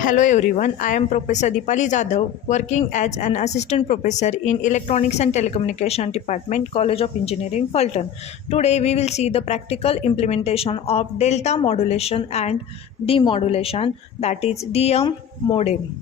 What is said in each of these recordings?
Hello everyone, I am Professor Deepali Jadhav, working as an assistant professor in Electronics and Telecommunication Department, College of Engineering, Fulton. Today we will see the practical implementation of delta modulation and demodulation, that is DMODEM.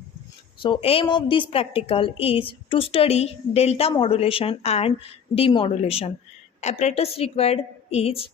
So aim of this practical is to study delta modulation and demodulation. Apparatus required is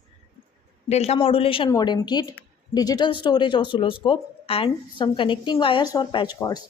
delta modulation modem kit, digital storage oscilloscope, and some connecting wires or patch cords.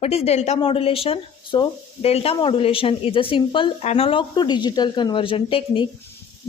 What is delta modulation? So, delta modulation is a simple analog to digital conversion technique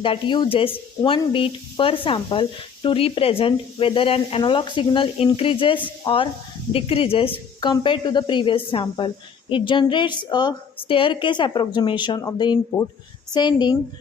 that uses one bit per sample to represent whether an analog signal increases or decreases compared to the previous sample. It generates a staircase approximation of the input, sending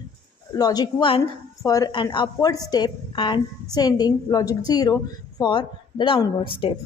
logic 1 for an upward step and sending logic 0 for the downward step.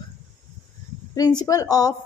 Principle of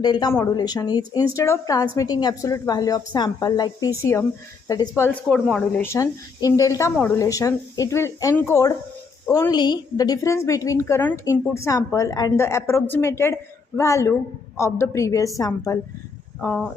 delta modulation is, instead of transmitting absolute value of sample like PCM, that is pulse code modulation, in delta modulation it will encode only the difference between current input sample and the approximated value of the previous sample.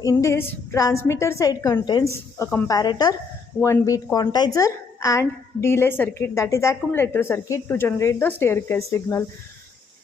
In this, transmitter side contains a comparator, 1 bit quantizer, and delay circuit, that is accumulator circuit, to generate the staircase signal.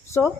So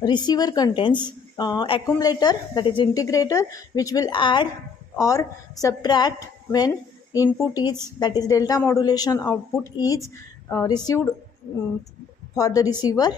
receiver contains accumulator, that is integrator, which will add or subtract when input is, that is delta modulation output is received for the receiver,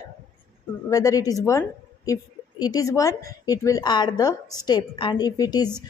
whether it is 1. If it is 1, it will add the step, and if it is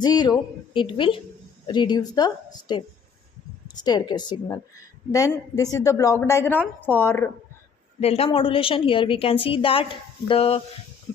0, it will reduce the staircase signal. Then this is the block diagram for delta modulation. Here we can see that the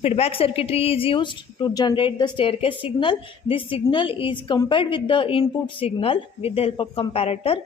feedback circuitry is used to generate the staircase signal. This signal is compared with the input signal with the help of comparator.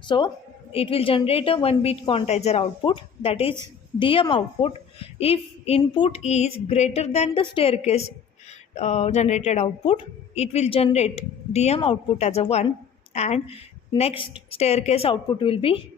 So it will generate a 1 bit quantizer output, that is DM output. If input is greater than the staircase generated output, it will generate DM output as a 1, and next staircase output will be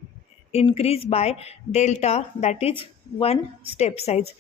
increased by delta, that is 1 step size.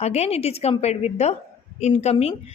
Again it is compared with the incoming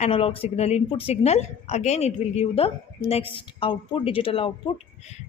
analog signal, input signal. Again it will give the next output, digital output,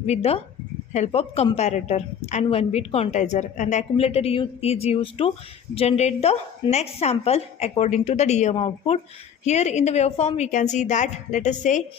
with the help of comparator and 1 bit quantizer, and the accumulator is used to generate the next sample according to the DM output. Here in the waveform we can see that, let us say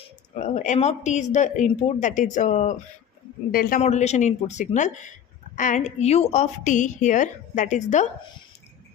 M of t is the input, that is delta modulation input signal, and U of t here, that is the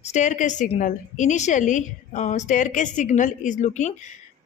staircase signal. Initially staircase signal is looking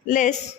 less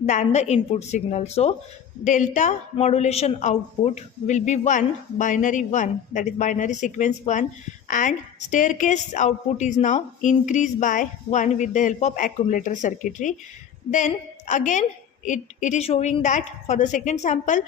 than the input signal, so delta modulation output will be 1, binary 1, that is binary sequence 1, and staircase output is now increased by 1 with the help of accumulator circuitry. Then again it is showing that for the second sample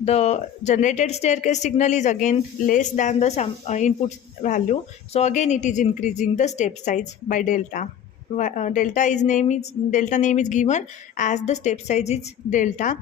the generated staircase signal is again less than the input value, so again it is increasing the step size by delta. Delta name is given as the step size is delta.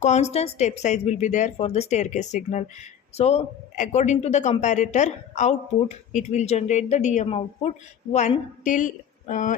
Constant step size will be there for the staircase signal. So according to the comparator output, it will generate the DM output 1 till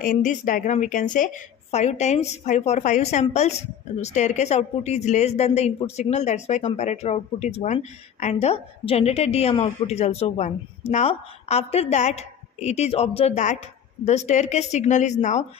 in this diagram we can say 5 times 5 for 5 samples staircase output is less than the input signal, that's why comparator output is 1, and the generated DM output is also 1. Now after that it is observed that the staircase signal is now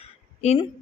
in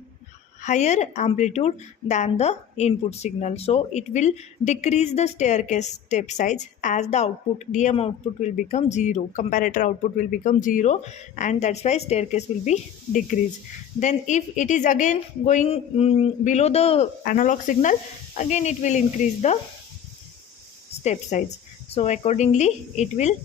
higher amplitude than the input signal, so it will decrease the staircase step size as the output DM output will become 0, comparator output will become 0, and that's why staircase will be decreased. Then if it is again going below the analog signal, again it will increase the step size. So accordingly it will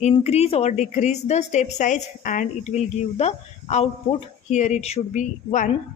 increase or decrease the step size, and it will give the output. Here it should be 1,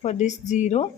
for this 0.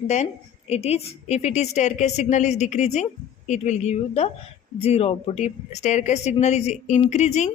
Then it is, if it is staircase signal is decreasing, it will give you the 0 output. If staircase signal is increasing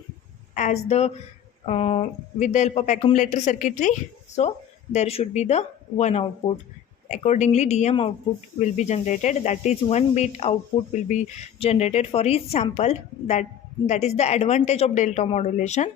as the with the help of accumulator circuitry, so there should be the 1 output. Accordingly DM output will be generated, that is 1 bit output will be generated for each sample that that is the advantage of delta modulation.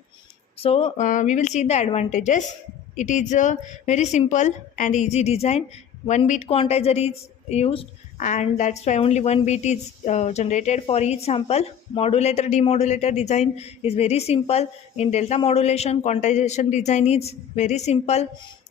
So we will see the advantages. It is a very simple and easy design. One bit quantizer is used, and that's why only one bit is generated for each sample. Modulator demodulator design is very simple. In delta modulation, quantization design is very simple,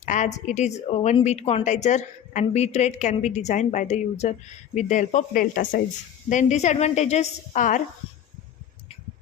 as it is one bit quantizer, and bit rate can be designed by the user with the help of delta size. Then disadvantages are,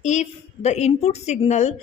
if the input signal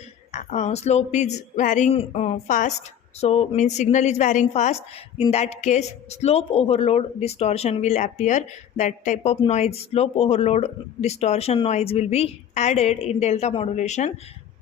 slope is varying fast, so means signal is varying fast, in that case slope overload distortion will appear. That type of noise, slope overload distortion noise, will be added in delta modulation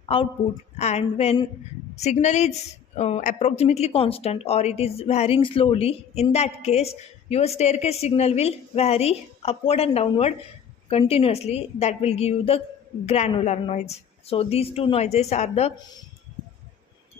output. And when signal is approximately constant or it is varying slowly, in that case your staircase signal will vary upward and downward continuously. That will give you the granular noise. So these two noises are the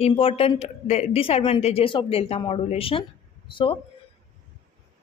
important disadvantages of delta modulation. So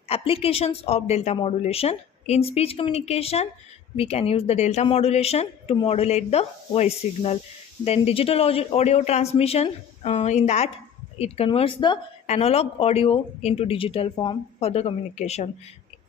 applications of delta modulation: in speech communication, we can use the delta modulation to modulate the voice signal. Then digital audio transmission, in that it converts the analog audio into digital form for the communication.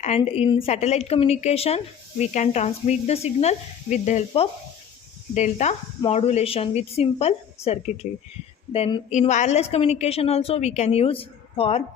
And in satellite communication, we can transmit the signal with the help of delta modulation with simple circuitry. Then in wireless communication also we can use for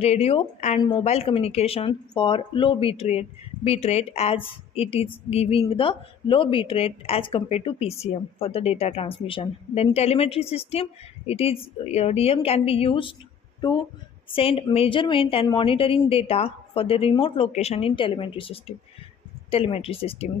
radio and mobile communication for low bit rate, as it is giving the low bit rate as compared to PCM for the data transmission. Then telemetry system, it is DM can be used to send measurement and monitoring data for the remote location in telemetry system.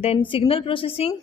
Then signal processing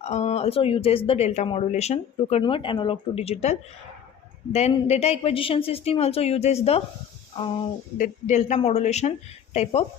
also uses the delta modulation to convert analog to digital. Then data acquisition system also uses the delta modulation type of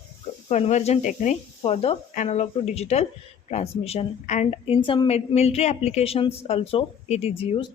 conversion technique for the analog to digital transmission. And in some military applications also it is used,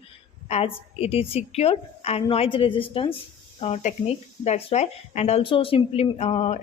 as it is secured and noise resistance technique. That's why. And also simply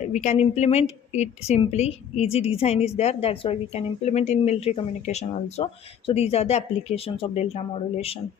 we can implement it simply, easy design is there, that's why we can implement in military communication also. So these are the applications of delta modulation.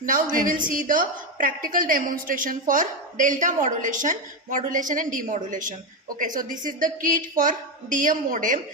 Now we will see the practical demonstration for delta modulation and demodulation. Okay, so this is the kit for DM modem.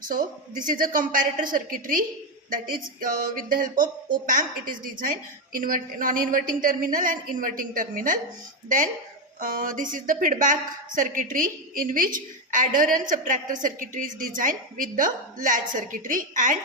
So this is a comparator circuitry, that is with the help of op-amp it is designed, non-inverting terminal and inverting terminal. Then this is the feedback circuitry, in which adder and subtractor circuitry is designed with the latch circuitry, and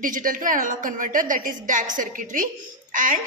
digital to analog converter, that is DAC circuitry. And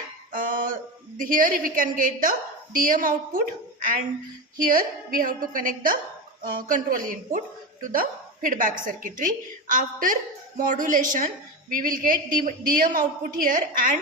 here we can get the DM output, and here we have to connect the control input to the feedback circuitry. After modulation we will get DM output here, and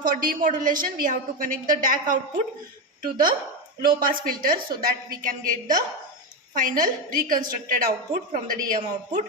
for demodulation we have to connect the DAC output to the low pass filter, so that we can get the final reconstructed output from the DM output.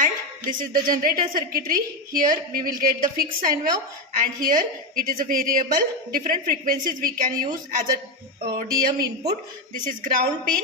And this is the generator circuitry. Here we will get the fixed sine wave, and here it is a variable, different frequencies we can use as a DM input. This is ground pin,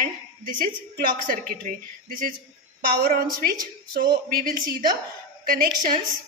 and this is clock circuitry. This is power on switch. So we will see the connections.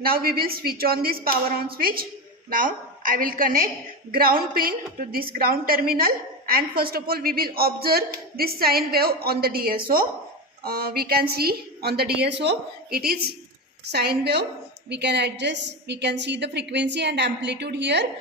Now we will switch on this power on switch. Now I will connect ground pin to this ground terminal, and first of all we will observe this sine wave on the DSO. We can see on the DSO it is sine wave. We can adjust, we can see the frequency and amplitude here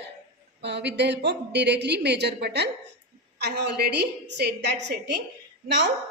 with the help of directly measure button. I have already set that setting. Now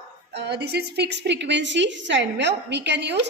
this is fixed frequency sine wave. We can use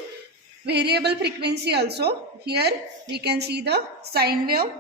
variable frequency also. Here we can see the sine wave,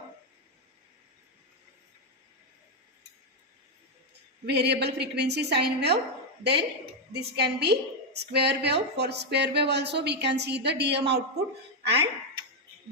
variable frequency sine wave. Then this can be square wave. For square wave also we can see the DM output and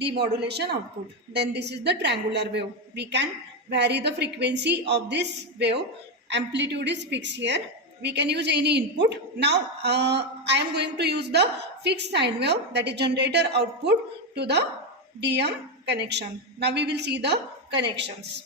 demodulation output. Then this is the triangular wave. We can vary the frequency of this wave. Amplitude is fixed here. We can use any input. Now I am going to use the fixed sine wave, that is generator output, to the DM connection. Now we will see the connections.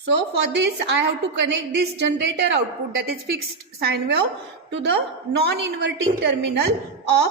So for this I have to connect this generator output, that is fixed sine wave, to the non-inverting terminal of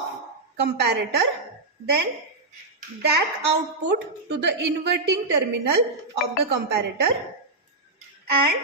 comparator, then DAC output to the inverting terminal of the comparator, and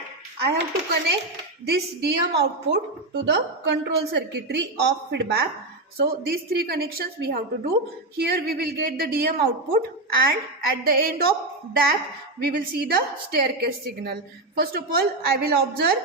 I have to connect this DM output to the control circuitry of feedback. So these three connections we have to do. Here we will get the DM output, and at the end of that we will see the staircase signal. First of all, I will observe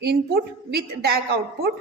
input with DAC output.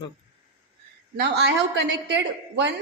Okay. Now I have connected one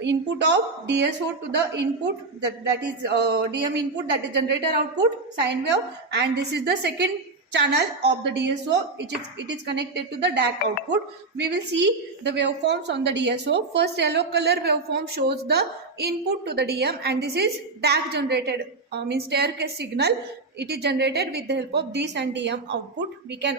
input of DSO to the input, that is DM input, that is generator output sine wave, and this is the second channel of the DSO. It is connected to the DAC output. We will see the waveforms on the DSO. First yellow color waveform shows the input to the DM, and this is DAC generated means staircase signal. It is generated with the help of this and DM output. We can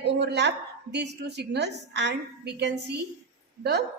overlap these two signals and we can see the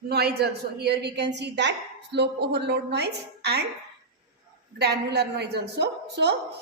noise also. Here we can see that slope overload noise and granular noise also. So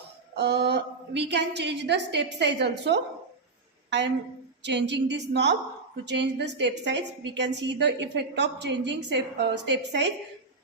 we can change the step size also. I am changing this knob to change the step size. We can see the effect of changing step size.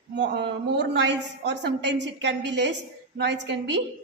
More noise, or sometimes it can be less noise, can be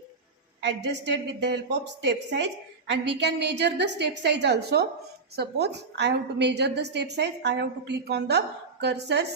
adjusted with the help of step size, and we can measure the step size also. Suppose I have to measure the step size, I have to click on the cursors.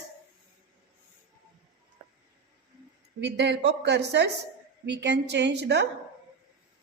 With the help of cursors we can change the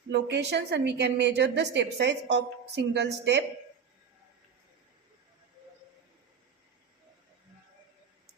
locations and we can measure the step size of single step.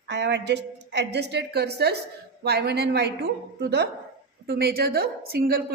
I have adjusted cursors y1 and y2 to measure the single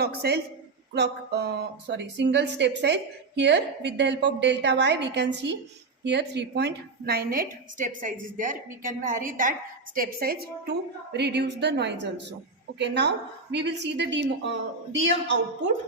single step size. Here with the help of delta y we can see here 3.98 step size is there. We can vary that step size to reduce the noise also. Okay, now we will see the DM output.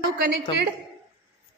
I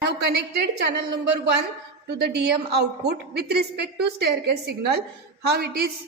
have connected channel number 1 to the DM output. With respect to staircase signal, how it is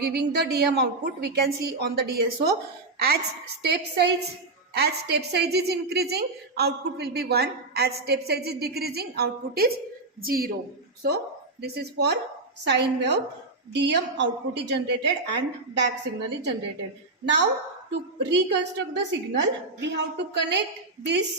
giving the DM output, we can see on the DSO. As step size is increasing, output will be 1. As step size is decreasing, output is 0. So this is for sine wave. DM output is generated and DAC signal is generated. Now to reconstruct the signal, we have to connect this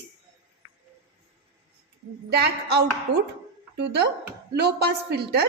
DAC output to the low pass filter,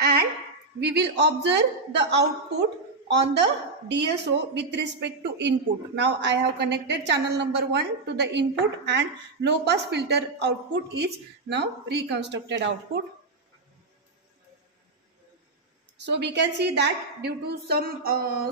and we will observe the output on the DSO with respect to input. Now I have connected channel number 1 to the input, and low pass filter output is now reconstructed output. So we can see that due to some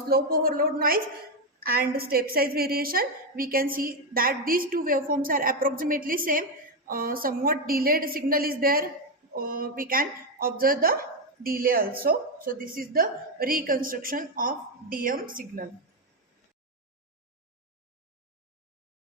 slope overload noise and step size variation, we can see that these two waveforms are approximately same. Somewhat delayed signal is there. We can observe the delay also. So this is the reconstruction of DM signal.